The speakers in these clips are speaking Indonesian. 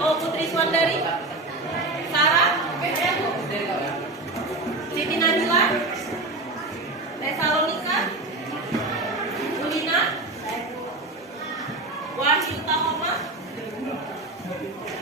Oh, Putri Swandari, Sarah, Siti Nabila, Tesalonika, Ulina, Wahyu Tahoma,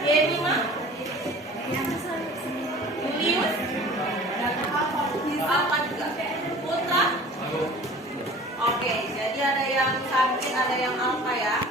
Yemima, Julius, Alfa juga, Putra. Oke, jadi ada yang sakit, ada yang alfa ya.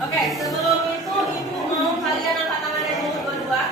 Oke, sebelum itu ibu mau kalian angkat tangannya dulu berdua.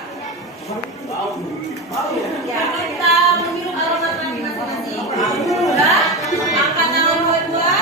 Ya, kita menghirup aroma terakhir masing-masing. Udah, angkat tangan dua-dua.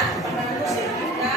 Ya.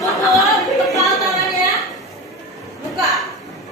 Pukul, kepal tangannya. Buka.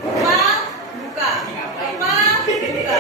Kepal, buka. Kepal, buka.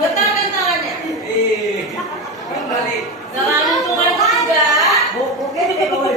Getarkan tangannya. Dalam hitungan ketiga,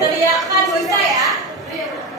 teriakkan bisa ya?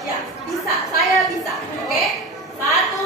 Ya, bisa. Saya bisa. Oke? 1,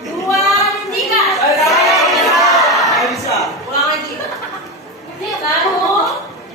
2, 3. Saya bisa. Ulang lagi. 1,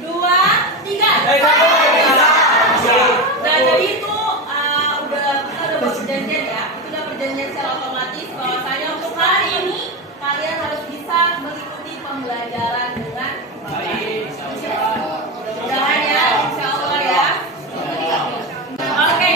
2, 3. Nah, jadi itu udah buat perjanjian ya. Itu udah perjanjian secara otomatis bahwasanya untuk hari ini kalian harus bisa mengikuti pembelajaran dengan baik. Mudah-mudahan ya, insya Allah ya. Oke,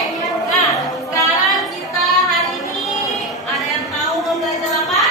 nah sekarang kita hari ini ada yang tahu mau belajar apa?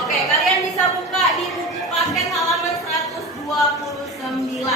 Oke, kalian bisa buka di buku paket halaman 129.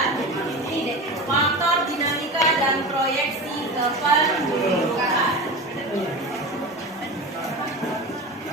Faktor dinamika dan proyeksi kependudukan.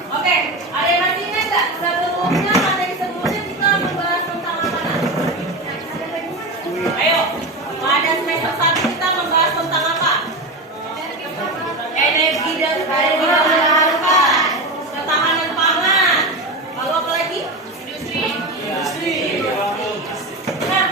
Oke, ada yang masih ingat nggak? Sebelumnya, materi sebelumnya kita membahas tentang apa? Ayo, pada semester 1 kita membahas tentang apa? Energi dan terbarukan, ketahanan pangan. Lalu apa lagi? Industri. Nah,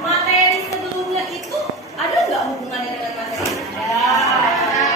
materi sebelumnya itu ada nggak hubungannya dengan materi?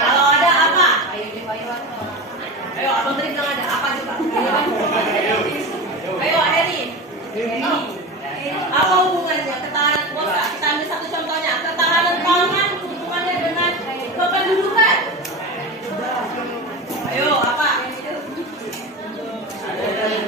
Kalau ada apa? Ayo, abang tadi bilang ada apa juga? Ayo, Heri. Apa hubungannya ketahanan? Kita ambil satu contohnya. Ketahanan pangan hubungannya dengan kependudukan. Ayo, apa?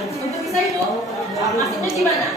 Untuk bisa hidup, maksudnya gimana?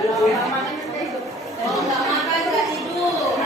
Oh, nggak makan, nggak hidup.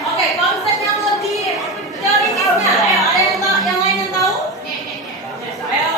Oke, konsep yang lebih teoritisnya. Ayo, ada yang lain yang tahu? Ayo.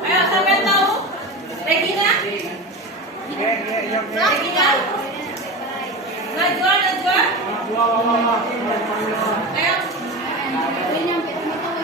Ayo, sampai tahu? Regina? Regina? Najwa? Ayo.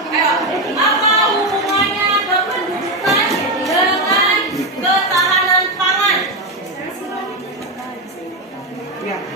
Ayo, apa hubungannya kependudukan dengan ketahanan pangan?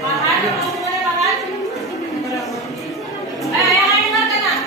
Pangan, apa hubungannya pangan? Ayo, yang lain makan lah.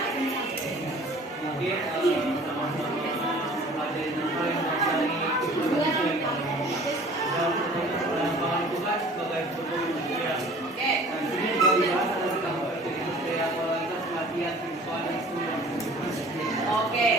Oke.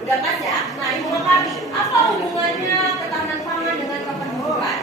Udah pas ya? Nah, ibu lengkapi. Apa hubungannya ketahanan pangan dengan kependudukan?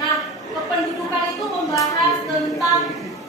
Nah, kependudukan itu membahas tentang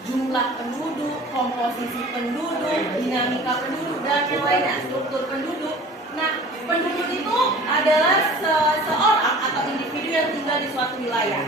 jumlah penduduk, komposisi penduduk, dinamika penduduk, dan yang lainnya, struktur penduduk. Nah, penduduk itu adalah seseorang atau individu yang tinggal di suatu wilayah.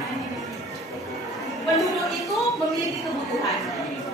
Penduduk itu memiliki kebutuhan.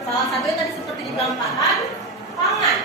Salah satunya tadi seperti dibilang bahan pangan.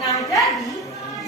Nah, jadi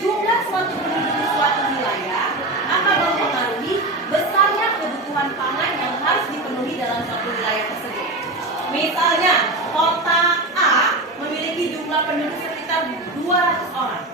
jumlah suatu penduduk di suatu wilayah akan mempengaruhi besarnya kebutuhan pangan yang harus dipenuhi dalam suatu wilayah tersebut. Misalnya, kota A memiliki jumlah penduduk sekitar 200 orang.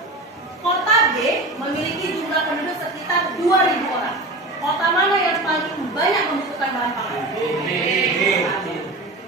Kota B memiliki jumlah penduduk sekitar 2.000 orang. Kota mana yang paling banyak membutuhkan bahan pangan?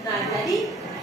Nah, jadi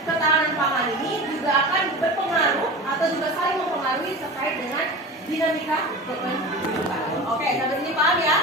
ketahanan pangan ini juga akan berpengaruh atau juga saling mempengaruhi terkait dengan dinamika kependudukan. Oke, sampai sini paham ya?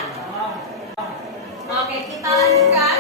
Oke, kita lanjutkan.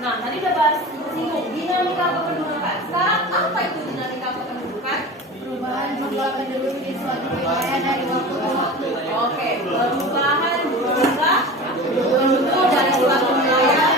Nah, tadi udah bahas singgung dinamika kependudukan. Sekarang apa itu dinamika kependudukan? Perubahan jumlah penduduk di suatu wilayah dari waktu ke waktu. Oke, perubahan jumlah penduduk dari suatu wilayah.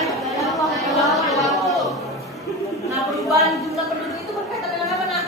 Nah, perubahan jumlah penduduk itu berkaitan dengan apa, Nak?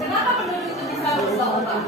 Kenapa penduduk itu bisa berubah-ubah?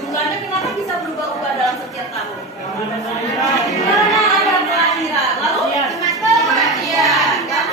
Jumlahnya kenapa bisa berubah-ubah dalam setiap tahun? Karena ada kelahiran. Lalu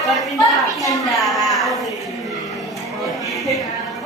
perpindahan.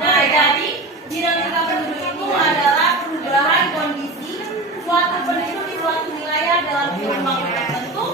Nah, jadi dinamika penduduk itu adalah perubahan kondisi suatu penduduk di suatu wilayah dalam kurun waktu tertentu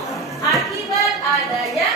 akibat adanya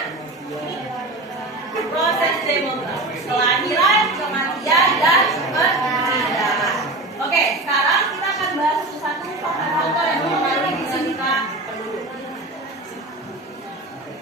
proses demografi, kelahiran, kematian, dan perpindahan. Oke, sekarang kita akan bahas satu faktor-faktor yang mempengaruhi dinamika penduduk.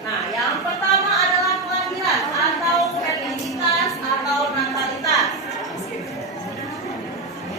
Nah, yang pertama adalah kelahiran atau fertilitas atau natalitas.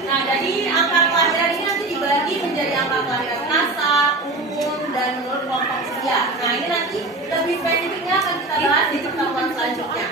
Nah, jadi angka kelahiran ini nanti dibagi menjadi angka kelahiran kasar, umum, dan menurut kelompok usia. Nah, ini nanti lebih spesifiknya akan kita bahas di pertemuan selanjutnya.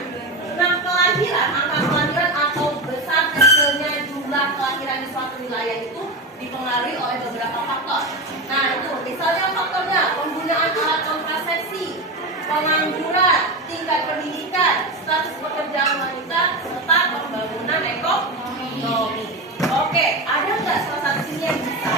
Nah, kelahiran, angka kelahiran atau besar kecilnya jumlah kelahiran di suatu wilayah itu dipengaruhi oleh beberapa faktor. Nah, itu misalnya faktornya penggunaan alat kontrasepsi, pengangguran, tingkat pendidikan, status pekerjaan wanita, serta pembangunan ekonomi. Oke, ada nggak salah satu sini yang bisa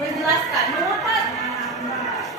menjelaskan mengapa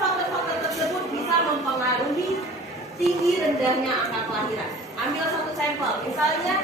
faktor-faktor tersebut bisa mempengaruhi tinggi rendahnya angka kelahiran? Ambil satu sampel, misalnya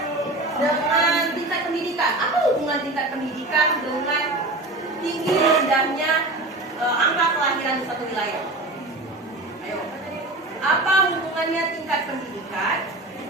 dengan tingkat pendidikan. Apa hubungan tingkat pendidikan dengan tinggi rendahnya angka kelahiran di suatu wilayah? Ayo, apa hubungannya tingkat pendidikan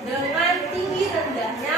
dengan tinggi rendahnya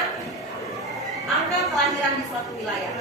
angka kelahiran di suatu wilayah?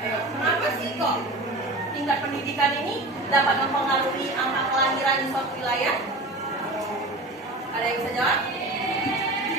Ayo, kenapa sih kok tingkat pendidikan ini dapat mempengaruhi angka kelahiran di suatu wilayah? Ada yang bisa jawab?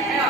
Ayo,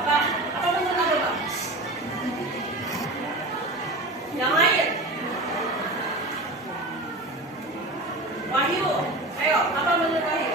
apa menurut Anda, Bang? Yang lain? Wahyu, ayo, apa menurut Wahyu?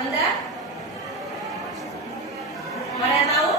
Anda? Ada yang tahu?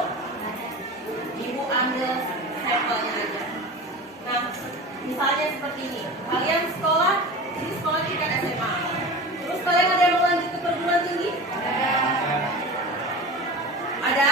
Ibu ambil sampelnya aja. Nah, misalnya seperti ini. Kalian sekolah, ini sekolah tingkat SMA. Terus kalian ada yang mau lanjut ke perguruan tinggi? Ada?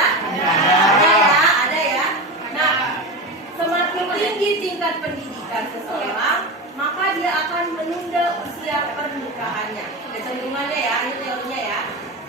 Ada ya. Nah, semakin tinggi tingkat pendidikan seseorang, maka dia akan menunda usia pernikahannya. Kecenderungannya ya, ini teorinya ya.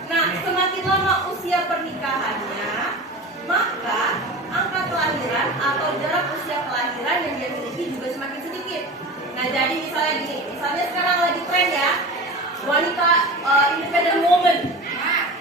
Nah, semakin lama usia pernikahannya, maka angka kelahiran atau jarak usia kelahiran yang dia miliki juga semakin sedikit. Nah, jadi misalnya gini, misalnya sekarang lagi tren ya, wanita independent woman.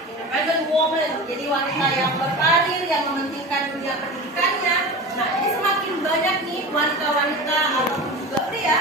Independent woman, jadi wanita yang berkarir, yang mementingkan dunia pendidikannya. Nah, ini semakin banyak nih wanita-wanita ataupun juga pria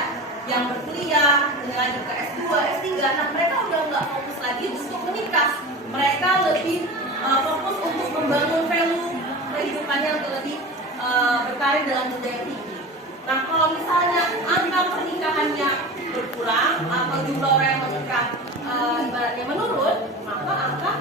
yang berkuliah, lanjut ke S2, S3. Nah, mereka udah nggak fokus lagi untuk menikah. Mereka lebih fokus untuk membangun value kehidupannya untuk lebih berkarir dalam jenjang tinggi. Nah, kalau misalnya angka pernikahannya berkurang atau jumlah orang yang menikah ibaratnya menurun, maka angka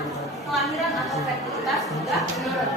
kelahiran atau fertilitas juga menurun.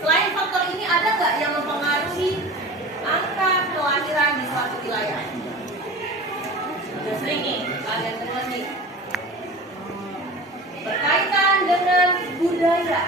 Selain faktor ini, ada nggak yang mempengaruhi angka kelahiran di suatu wilayah? Sudah sering nih, kalian semua nih. Berkaitan dengan budaya.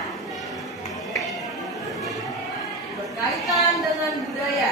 Berkaitan dengan budaya.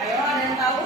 Ayo, ada yang tahu?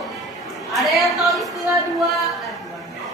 Ada yang tahu istilah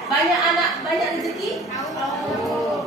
banyak anak, banyak rezeki?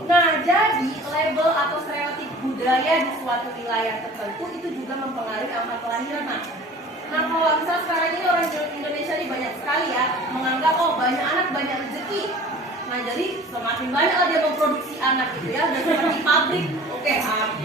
Nah, jadi label atau stereotip budaya di suatu wilayah tertentu itu juga mempengaruhi angka kelahiran. Nah, kalau misal sekarang ini orang Indonesia ini banyak sekali ya menganggap banyak anak banyak rezeki. Nah, jadi semakin banyak dia memproduksi anak gitu ya, dan seperti pabrik. Oke,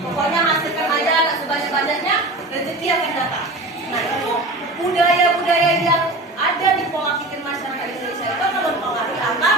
pokoknya hasilkan aja anak sebanyak-banyaknya, rezeki akan datang. Nah, itu budaya-budaya yang ada di pola pikir masyarakat Indonesia itu akan mempengaruhi angka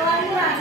kelahiran.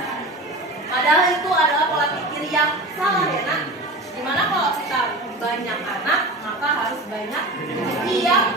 Padahal itu adalah pola pikir yang salah ya, Nak. Dimana kalau kita banyak anak, maka harus banyak rezeki yang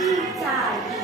dicari.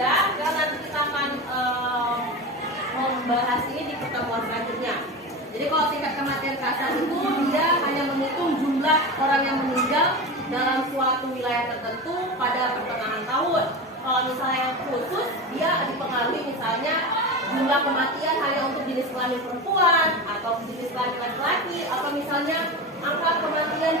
Jadi kalau tingkat kematian kasar itu dia hanya menghitung jumlah orang yang meninggal dalam suatu wilayah tertentu pada pertengahan tahun. Kalau misalnya yang khusus, dia dipengaruhi misalnya jumlah kematian hanya untuk jenis kelamin perempuan atau jenis kelamin laki-laki, atau misalnya angka kematian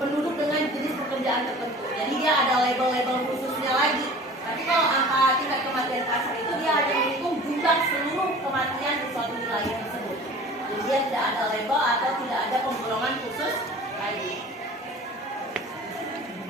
penduduk dengan jenis pekerjaan tertentu. Jadi dia ada label-label khususnya lagi. Tapi kalau angka tingkat kematian kasar itu dia hanya menghitung jumlah seluruh kematian di suatu wilayah tersebut. Jadi dia tidak ada label atau tidak ada penggolongan khusus lagi.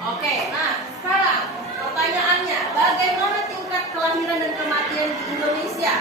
Oke, nah sekarang pertanyaannya, bagaimana tingkat kelahiran dan kematian di Indonesia?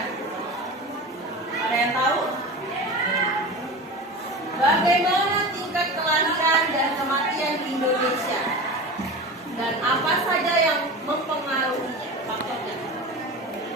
Ada yang tahu? Bagaimana tingkat kelahiran dan kematian di Indonesia? Dan apa saja yang mempengaruhinya, faktornya?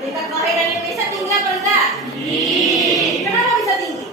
Tingkat kelahiran Indonesia tinggi atau rendah? Tinggi. Kenapa bisa tinggi?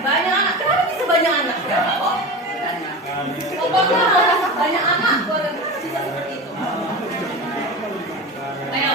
Banyak anak. Kenapa bisa banyak anak? Kenapa kok? Pokoknya banyak anak bisa seperti itu. Ayo.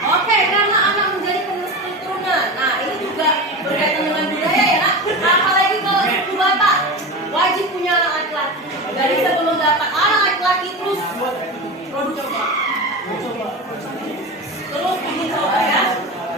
Oke, karena anak menjadi penerus keturunan. Nah, ini juga berkaitan dengan budaya ya, nak. Apalagi kalau suku Batak wajib punya anak laki-laki. Dari sebelum dapat anak laki-laki terus produksi. Terus bikin saudara ya.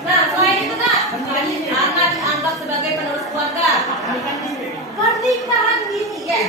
Nah, selain itu nak, anak dianggap sebagai penerus keluarga. Pernikahan dini, yes.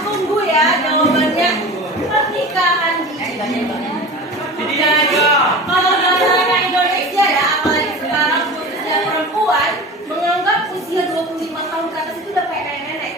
Tunggu ya jawabannya. Pernikahan dini. Jadi kalau dalam Indonesia ya, apalagi sekarang khususnya perempuan menganggap usia 25 tahun ke atas itu udah kayak nenek.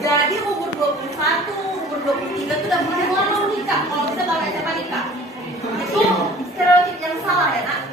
Jadi umur 21, umur 23 itu udah mulai mau nikah. Kalau bisa kalau siapa nikah. Itu stereotip yang salah ya nak.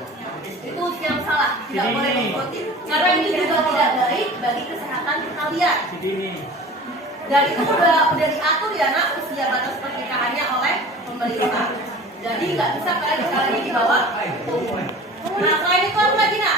Itu yang salah. Tidak boleh mengikuti. Karena ini juga tidak baik bagi kesehatan kalian. Dan itu udah diatur ya nak usia batas pernikahannya oleh pemerintah. Jadi nggak bisa kalian sekarang ini dibawa. Nah selain itu apa lagi nak?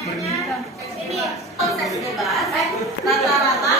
Banyaknya ini seks bebas. Rata-rata.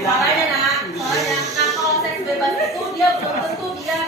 Soalnya nak. Nah kalau seks bebas itu dia belum tentu dia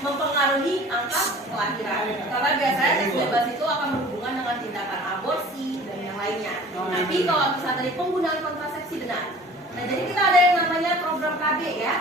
mempengaruhi angka kelahiran. Karena biasanya seks bebas itu akan berhubungan dengan tindakan aborsi dan yang lainnya. Tapi kalau misalnya dari penggunaan kontrasepsi benar. Nah jadi kita ada yang namanya program KB ya.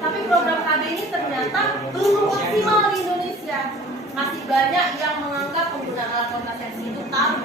Tapi program KB ini ternyata belum maksimal di Indonesia. Masih banyak yang menganggap penggunaan alat kontrasepsi itu tabu,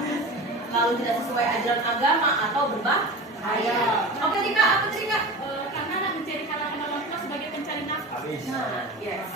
lalu tidak sesuai ajaran agama atau berbahaya. Oke Rika, apa Rika? Karena anak mencari kalangan orang tua sebagai pencari nafkah. Nah, yes.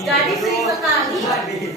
Jadi sering sekali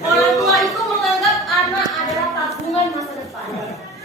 orang tua itu menganggap anak adalah tabungan masa depan.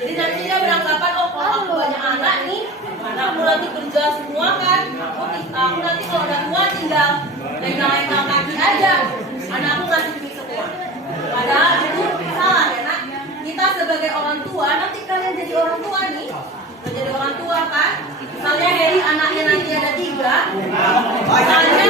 Jadi nanti dia beranggapan, oh kalau aku banyak anak nih, anakku nanti kerja semua kan, aku nanti kalau udah tua tinggal legal-legal kaki aja, anakku ngasih duit semua. Padahal itu salah ya nak. Kita sebagai orang tua, nanti kalian jadi orang tua nih, udah jadi orang tua kan. Misalnya Heri anaknya nanti ada 3, misalnya.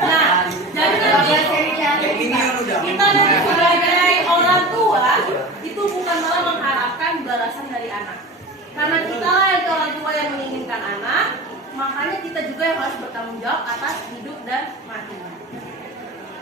Nah, jadi nanti kita nanti sebagai orang tua itu bukan malah mengharapkan balasan dari anak. Karena kita lah yang orang tua yang menginginkan anak, makanya kita juga yang harus bertanggung jawab atas hidup dan mati.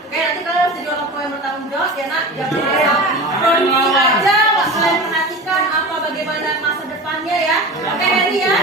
Oke, nanti kalian harus jadi orang tua yang bertanggung jawab ya nak. Jangan asal produksi aja, nggak kalian perhatikan apa bagaimana masa depannya ya. Oke Heri ya.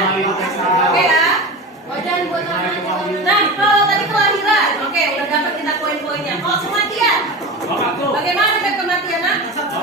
Oke ya. Wajan buat anak. Nah, kalau tadi kelahiran, oke, udah dapat kita poin-poinnya. Kalau kematian, bagaimana dengan kematian nak? Gelap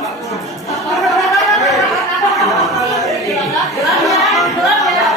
ya.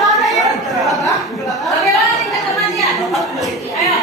Bagaimana tingkat kematian? Ayo,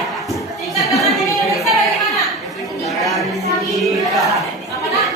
tingkat kematian di Indonesia bagaimana? Apa nak?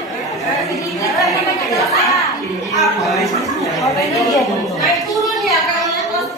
Naik turun ya kalau naik kelas.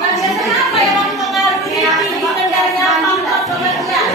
Nah biasanya apa yang mempengaruhi tinggi rendahnya faktor kematian?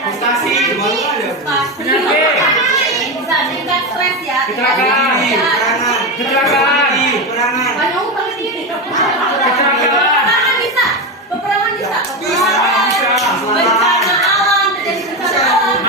Prestasi, bisa tingkat stres ya. kecelakaan, Banyak utang ini. Peperangan bisa. Bencana alam, terjadi bencana alam.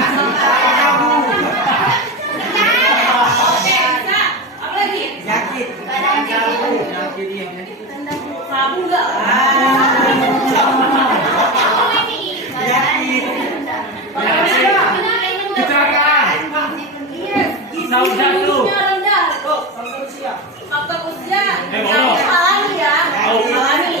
penduduknya rendah. Oh, faktor usia. Faktor usia ngomong. yang alami ya, alami.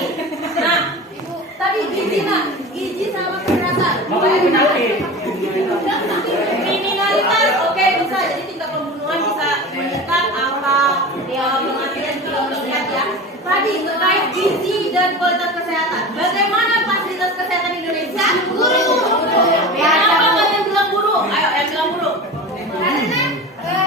Nah, tadi gizi sama kesehatan. Kriminalitas, oke bisa. Jadi tingkat pembunuhan bisa meningkat, angka kematian juga meningkat ya. Tadi terkait gizi dan kualitas kesehatan. Bagaimana fasilitas kesehatan Indonesia? Kenapa kalian bilang buruk? Ayo, yang bilang buruk. Karena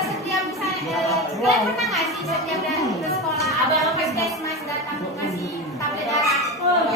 setiap misalnya kalian pernah nggak sih setiap dari ke sekolah ada puskesmas datang ngasih tablet darah?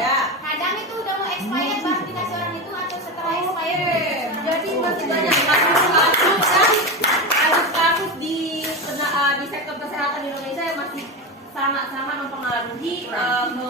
Ya. Kadang itu udah mau expired baru dikasih orang itu atau setelah expired. Jadi masih banyak kasus-kasus di sektor kesehatan Indonesia yang masih sangat-sangat mempengaruhi ke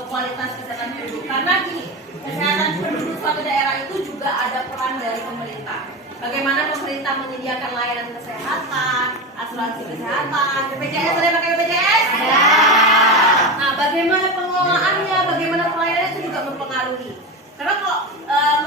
kualitas kesehatan penduduk. Karena gini, kesehatan penduduk suatu daerah itu juga ada peran dari pemerintah. Bagaimana pemerintah menyediakan layanan kesehatan, asuransi kesehatan, BPJS, ada pakai BPJS? Ada. Nah, bagaimana pengelolaannya, bagaimana pelayanannya itu juga mempengaruhi. Karena kalau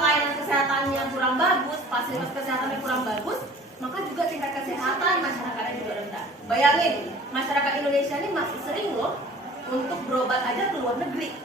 pelayanan kesehatannya kurang bagus, fasilitas kesehatannya kurang bagus, maka juga tingkat kesehatan masyarakatnya juga rendah. Bayangin, masyarakat Indonesia ini masih sering loh untuk berobat aja ke luar negeri.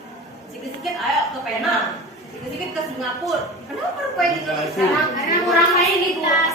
Sedikit-sedikit ayo ke Penang, sedikit-sedikit ke Singapura. Kenapa rupanya di Indonesia? Karena kurang fasilitas.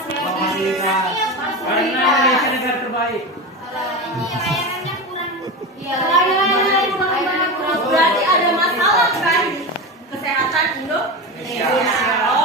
Karena Indonesia negara terbaik. Ini layanannya kurang. Iya. Layanan kurang. Berarti ada masalah kan di kesehatan Indonesia.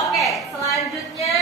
Oke, selanjutnya.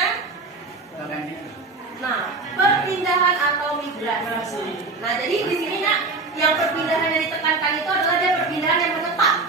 Nah, perpindahan atau migrasi. Nah, jadi di sini nak, yang perpindahan yang ditekankan itu adalah dia perpindahan yang menetap.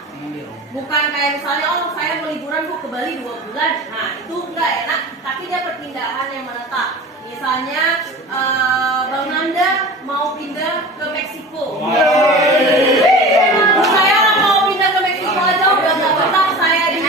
Bukan kayak misalnya, oh saya meliburan ke Bali 2 bulan. Nah, itu enggak ya nak, tapi dia perpindahan yang menetap. Misalnya, Bang Nanda mau pindah ke Meksiko. Saya mau pindah ke Meksiko aja udah nggak betah saya di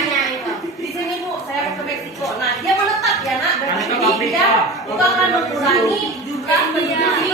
sini Bu, saya mau ke Meksiko. Nah, dia menetap ya nak, berarti dia itu akan mengurangi jumlah penduduk di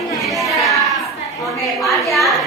Indonesia. Oke, Pak ya.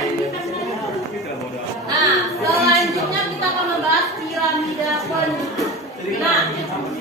Nah, selanjutnya kita akan membahas piramida penduduk. Nah,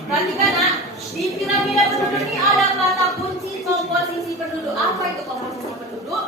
perhatikan nak, di piramida penduduk ini ada kata kunci komposisi penduduk. Apa itu komposisi penduduk?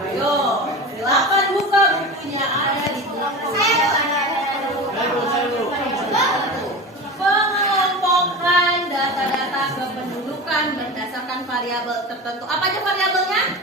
Ayo, silakan buka bukunya, ada di belakang. Pengelompokan data-data kependudukan berdasarkan variabel tertentu. Apa aja variabelnya?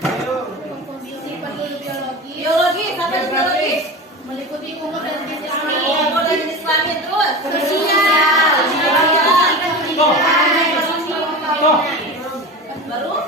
Komposisi penduduk biologi. Biologi, sampai di biologi. Meliputi umur dan jenis kelamin. Umur dan jenis kelamin, terus Sosial. baru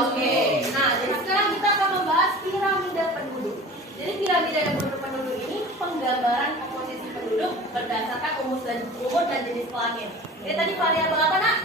Oke. Nah, jadi sekarang kita akan membahas piramida penduduk. Jadi piramida penduduk ini penggambaran komposisi penduduk berdasarkan umur dan jenis kelamin. Jadi tadi variabel apa nak?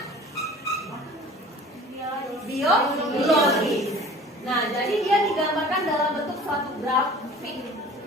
Biologis. Nah, jadi dia digambarkan dalam bentuk suatu grafik.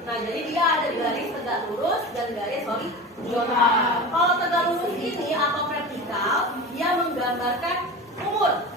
Nah, jadi dia ada garis tegak lurus dan garis horizontal. Kalau tegak lurus ini atau vertikal, dia menggambarkan umur.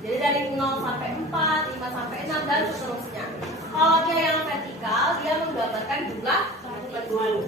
Jadi dari 0 sampai 4, 5 sampai 6 dan seterusnya. Kalau dia yang vertikal, dia menggambarkan jumlah penduduk.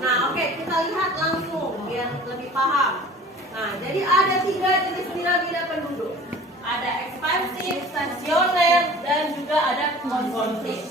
Nah, oke, kita lihat langsung biar lebih paham. Nah, jadi ada 3 jenis piramida penduduk. Ada ekspansif, stasioner, dan juga ada konsumtif.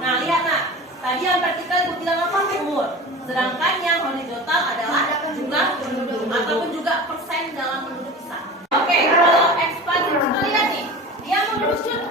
Nah, lihat nak. Tadi yang vertikal ibu bilang apa? Umur. Sedangkan yang horizontal adalah jumlah penduduk ataupun juga persen dalam penduduk besar. Oke, kalau ekspansif kita lihat nih, dia mengerucut.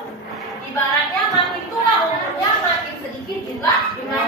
Ibaratnya makin tua umurnya, makin sedikit jumlahnya.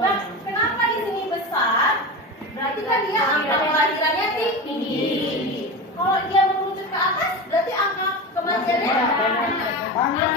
Nah, kenapa di sini besar? Berarti kan dia angka kelahirannya tinggi. Kalau dia mengerucut ke atas, berarti angka kematiannya tinggi. Nah,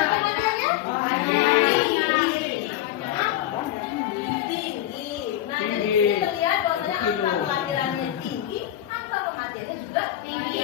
jadi sini terlihat bahwasanya angka kelahirannya tinggi, angka kematiannya juga tinggi.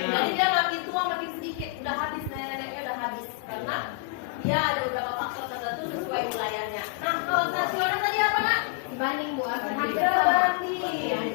Jadi dia makin tua makin sedikit, udah habis nenek-neneknya udah habis karena dia ada beberapa faktor tertentu sesuai wilayahnya. Nah, kalau stasioner tadi apa nak? Dibanding Bu, Berbanding.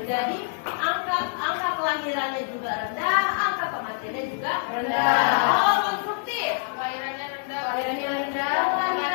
Jadi angka kelahirannya juga rendah, angka kematiannya juga rendah. Oh, konstruktif. kelahirannya rendah. Kelahirannya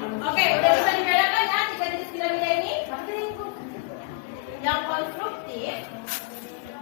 Oke, udah bisa dibedakan ya tiga jenis piramida ini? Yang konstruktif,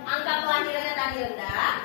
angka kelahirannya tadi rendah,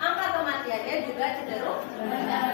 angka kematiannya juga cenderung rendah.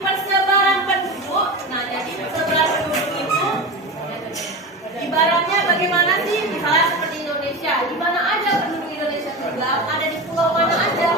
Persebaran penduduk, nah jadi persebaran penduduk itu ibaratnya bagaimana sih? Misalnya seperti Indonesia, di mana aja penduduk Indonesia tinggal, ada di pulau mana aja.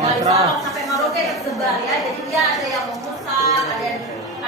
Dari Sabang sampai Merauke tersebar ya. Jadi dia ada yang memusat, ada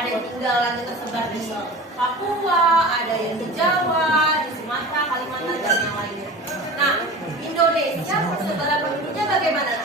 yang tinggal lanjut tersebar di Papua, ada yang di Jawa, di Sumatera, Kalimantan dan yang lainnya. Nah, Indonesia persebaran penduduknya bagaimana?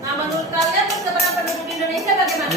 Nah, menurut kalian persebaran penduduk di Indonesia bagaimana?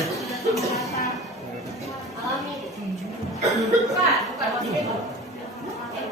Alami. Bukan itu.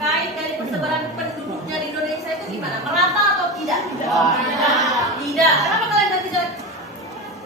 Kait dari persebaran penduduknya di Indonesia itu gimana? Merata atau tidak? Tidak. Kenapa kalian bilang tidak?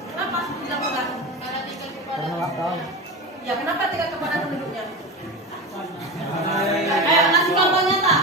Kenapa tidak merata? Karena tingkat kepada Ya, kenapa tidak kepada penduduknya? Ayo, kasih contoh nyata.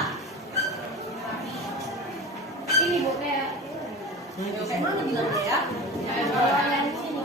ini Bu kayak Kayak mana bilangnya ya? yang di sini.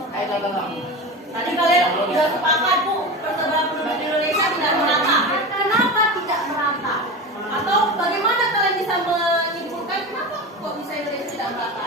Tadi kalian sudah sepakat Bu, persebaran penduduk di Indonesia tidak merata. Kenapa tidak merata? Atau bagaimana kalian bisa menyimpulkan kenapa kok bisa Indonesia tidak merata?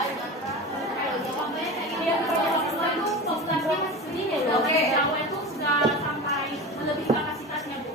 Kalau jawabnya kayak gini. Dia kalau itu populasinya masih segini loh. Oke. Jawa itu sudah sampai melebihi kapasitasnya Bu.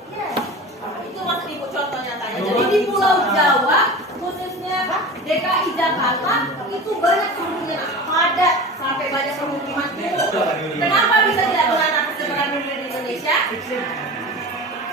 Itu maksud Ibu contoh nyatanya. Jadi di Pulau Jawa, khususnya DKI Jakarta, itu banyak penduduknya padat sampai banyak pemukiman kumuh. Kenapa bisa tidak merata persebaran penduduk di Indonesia?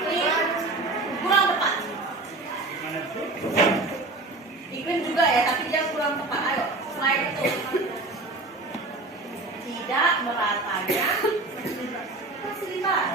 Ini kurang tepat. Iklim juga ya, tapi dia kurang tepat. Ayo, selain itu tidak meratanya fasilitas.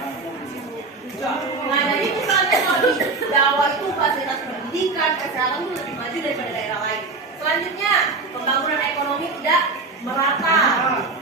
Nah, jadi misalnya kalau di Jawa itu fasilitas pendidikan, kesehatan itu lebih maju daripada daerah lain. Selanjutnya, pembangunan ekonomi tidak merata.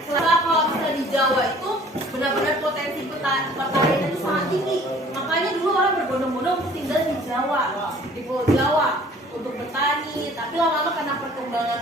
Setelah kalau misalnya di Jawa itu benar-benar potensi pertanian itu sangat tinggi. Makanya dulu orang berbondong-bondong untuk tinggal di Jawa, di Pulau Jawa untuk bertani. Tapi lama-lama karena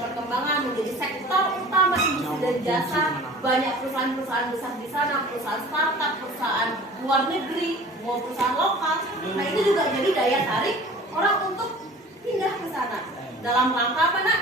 perkembangan menjadi sektor utama industri dan jasa, banyak perusahaan-perusahaan besar di sana, perusahaan startup, perusahaan luar negeri, mau perusahaan lokal. Nah, itu juga jadi daya tarik orang untuk pindah ke sana. Dalam rangka apa, Nak?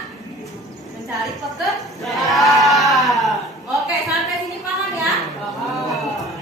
Mencari pekerjaan. Oke, sampai sini paham ya?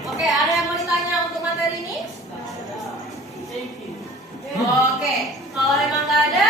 Oke, ada yang mau ditanya untuk materi ini? Oke, kalau emang nggak ada,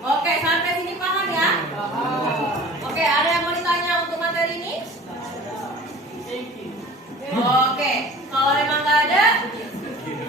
oke, sampai sini paham ya? Oke, ada yang mau ditanya untuk materi ini? Oke, kalau emang nggak ada,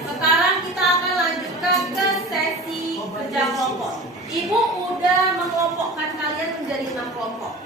sekarang kita akan lanjutkan ke sesi kerja kelompok. Ibu udah mengelompokkan kalian menjadi 6 kelompok.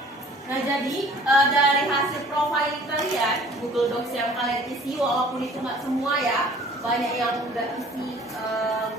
Nah, jadi dari hasil profiling kalian, Google Docs yang kalian isi, walaupun itu nggak semua ya, banyak yang udah isi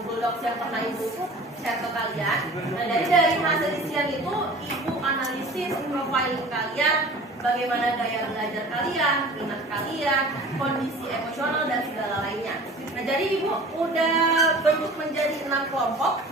Google Docs yang pernah ibu share ke kalian. Nah, dari hasil isian itu, ibu analisis profiling kalian, bagaimana gaya belajar kalian, minat kalian, kondisi emosional dan segala lainnya. Nah, jadi ibu udah bentuk menjadi 6 kelompok.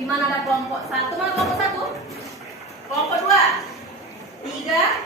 Di mana ada kelompok 1, mana kelompok 1? Kelompok 2, 3,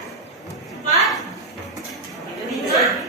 4, 5,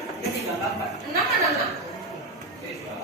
6 ada 6?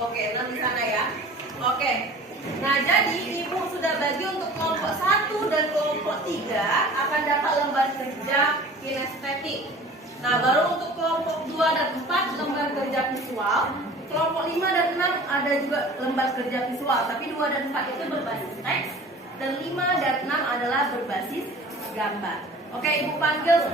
Oke, 6 di sana ya. Oke. Nah, jadi ibu sudah bagi untuk kelompok 1 dan kelompok 3 akan dapat lembar kerja kinestetik. Nah, baru untuk kelompok 2 dan 4 lembar kerja visual. Kelompok 5 dan 6 ada juga lembar kerja visual, tapi 2 dan 4 itu berbasis teks dan 5 dan 6 adalah berbasis gambar. Oke, ibu panggil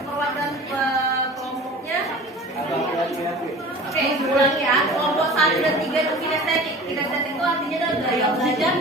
perwakilan kelompoknya. Oke, ulangi ya. Kelompok 1 dan 3 itu kinestetik. Kinestetik itu artinya adalah gaya belajar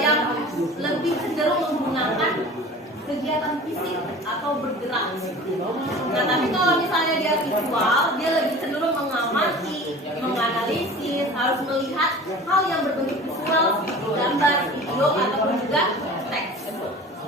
yang lebih cenderung menggunakan kegiatan fisik atau bergerak. Nah, tapi kalau misalnya dia visual, dia lebih cenderung mengamati, menganalisis, harus melihat hal yang berbentuk visual, gambar, video, ataupun juga teks.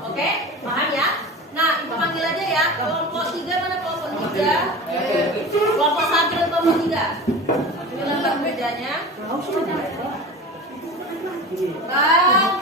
Oke, paham ya? Nah, ibu panggil aja ya. Kelompok 3 mana kelompok 3? Kelompok 1 dan kelompok 3. Ini lembar kerjanya. Bang,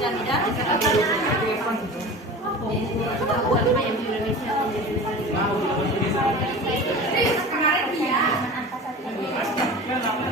piramida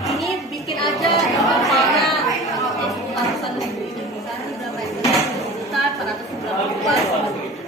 ini bikin aja intervalnya ratusan ribu ini misalnya berapa ya? Juta 492.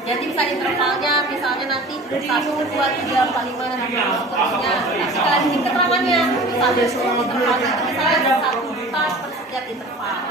Jadi bisa intervalnya misalnya nanti 1, 2, 3, 4, 5 dan seterusnya. Tapi kalian bikin keterangannya misalnya intervalnya itu misalnya ada 1 juta per setiap interval.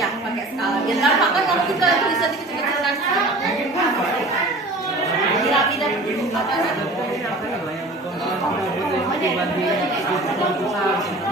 Iya, pakai skala. Biar gampang kan kalau kita bisa dikecil-kecilkan. Piramida apa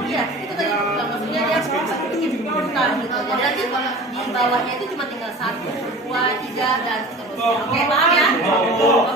iya, itu tadi maksudnya dia bikin urutan gitu. Jadi nanti di bawahnya itu cuma tinggal 1, 2, 3 dan seterusnya. Oke, paham ya?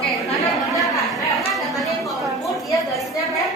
Oke, karena benar kan? Kan datanya PowerPoint dia garisnya kan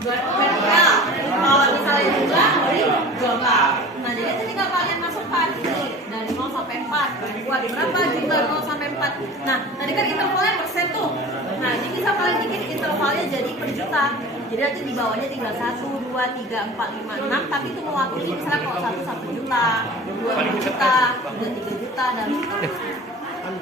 vertikal. Kalau misalnya juga horizontal. Nah, jadi itu tinggal kalian masukkan ini dari 0 sampai 4. Buat berapa juga 0 sampai 4. Nah, tadi kan intervalnya persen tuh. Nah, ini bisa kalian bikin intervalnya jadi per juta. Jadi nanti di bawahnya tinggal 1, 2, 3, 4, 5, 6. Tapi itu mewakili misalnya kalau 1 juta, 2 juta, 3 juta, dan seterusnya.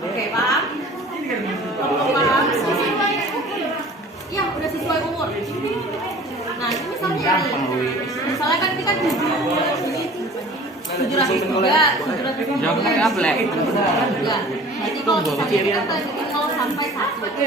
Oke, paham? Kalau paham? Iya, udah sesuai umur. Nah, ini misalnya nih. Misalnya kan ini kan 703. Ya. Jadi kalau misalnya kita bikin 0 sampai 1. Nah,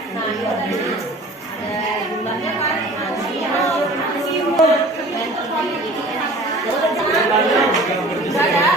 ini tadi ada jumlahnya kan? Sudah ada?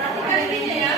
Perhatikan ini ya.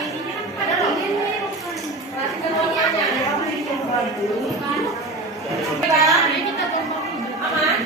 Ada login. Perhatikan loginnya. Aman?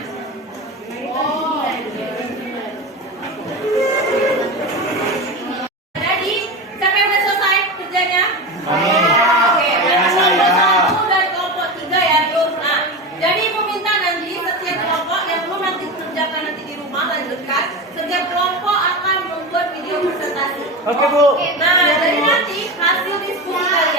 Jadi, siapa yang udah selesai kerjanya? Oke, dan kelompok 1 dan kelompok 3 ya, yuk. Nah, jadi Ibu minta nanti setiap kelompok yang belum nanti kerjakan nanti di rumah dan dekat, setiap kelompok akan membuat video presentasi. Oke, Bu. Nah, jadi nanti hasil diskusi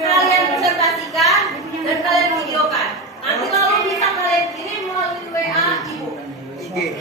kalian presentasikan dan kalian videokan. Nanti kalau bisa kalian kirim melalui WA Ibu.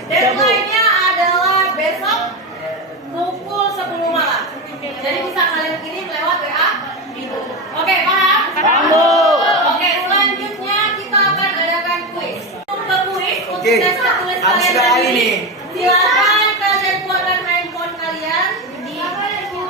Deadline-nya adalah besok pukul 10 malam. Jadi bisa kalian kirim lewat WA Ibu. Oke, paham? Paham, Bu. Oke, selanjutnya kita akan adakan kuis. Untuk kuis, untuk Oke, tes tulis harus kalian sekali tadi, nih. silakan kalian keluarkan handphone kalian.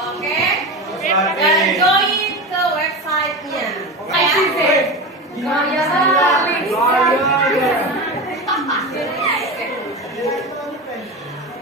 Oke, dan join ke website-nya.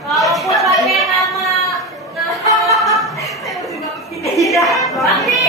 Kalaupun pakai nama Bakti.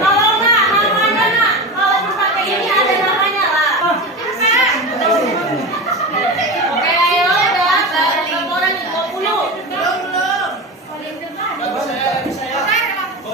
Kalau nggak namanya nak, kalau pakai ini ada namanya lah. Oke, ayo udah berapa orang nih? 20.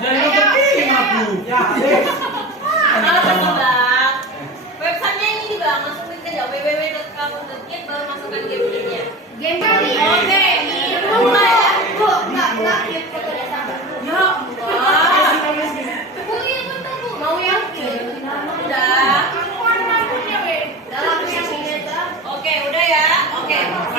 Jadi aku. Kalau berjumlah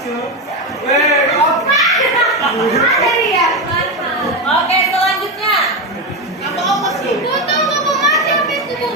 Ada dia. Oke, selanjutnya. Tunggu masih habis Bu.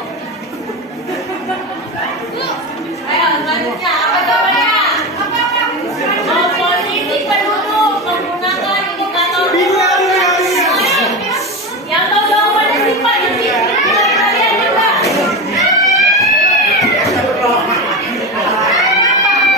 Ayo, selanjutnya apa jawabannya? Komposisi penduduk menggunakan indikator. Yang tahu jawabannya simpan di sini. Kalian juga.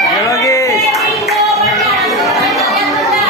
Ayo lagi. Jawabannya kalian juga.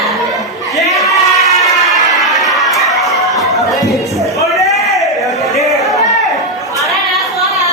Suara dah, suara.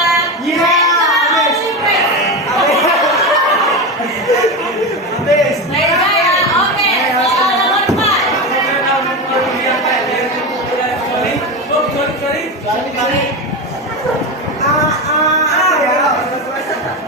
Baik, saya. Oke, soal nomor 4.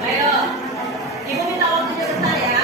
Ayo. Ibu minta waktunya bentar ya.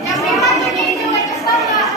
Yang memang ini juga kesal nggak?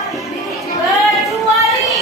Kecuali.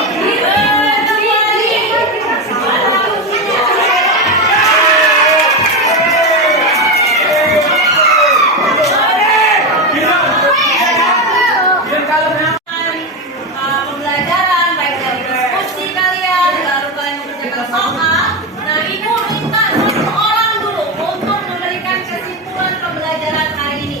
Pembelajaran baik dari diskusi kalian lalu kalian mengerjakan soal. Nah, ibu minta satu orang dulu untuk memberikan kesimpulan pembelajaran hari ini.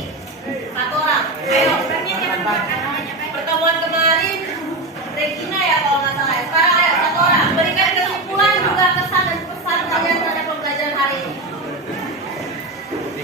Satu orang. Ayo. Pertemuan kemarin Regina ya kalau nggak salah. Sekarang ayo satu orang berikan kesimpulan juga kesan dan pesan kalian terhadap pembelajaran hari ini.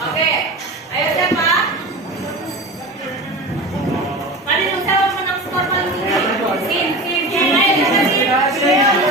Oke. Ayo siapa? Tadi lu siapa menang skor paling tinggi? Sin. Ayo siapa? Siapa?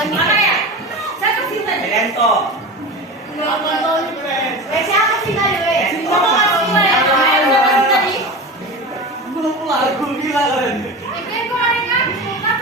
Mana ya? Siapa sih tadi? Rento. Siapa sih tadi? Ngomong apa sih ya? Ayo siapa sih tadi? Lagu gila kan. Ini goreng aku kan.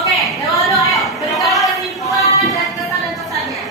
Oke, Dewaldo ayo berikan kesimpulan dan kesan dan pesannya.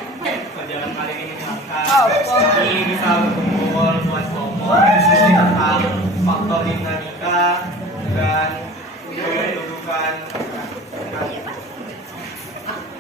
Perjalanan kali ini menyenangkan. Ini bisa berkumpul buat ngomong diskusi tentang faktor dinamika dan kedudukan.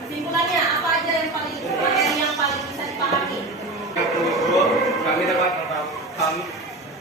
Kesimpulannya apa aja yang paling bisa dipahami? Dulu kami dapat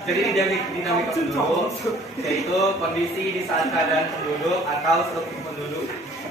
jadi dinamika penduduk yaitu kondisi di saat keadaan penduduk atau struktur penduduk,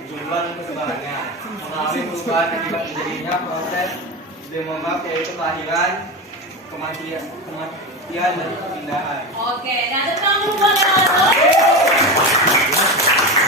jumlah dan kesebarannya mengalami perubahan akibat terjadinya proses demograf yaitu kelahiran, kematian dan perpindahan. Oke, nah tentang dulu Dewaldo.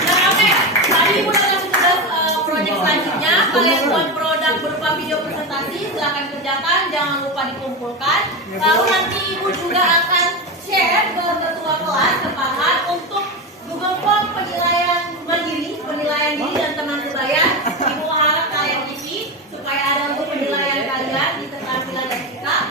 Nah oke, tadi ibu udah kasih tugas proyek selanjutnya. Kalian buat produk berupa video presentasi, silahkan kerjakan, jangan lupa dikumpulkan. Lalu nanti ibu juga akan share ke ketua kelas kesempatan untuk Google Form penilaian mandiri, penilaian diri dan teman sebaya. Ibu harap kalian isi supaya ada untuk penilaian kalian di keterampilan dan sikap.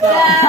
Dan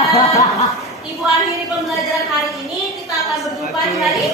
ibu akhiri pembelajaran hari ini. Kita akan berjumpa di hari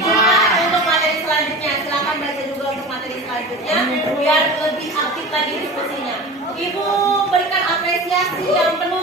Jumat untuk materi selanjutnya. Silakan baca juga untuk materi selanjutnya biar lebih aktif lagi diskusinya. Ibu berikan apresiasi yang penuh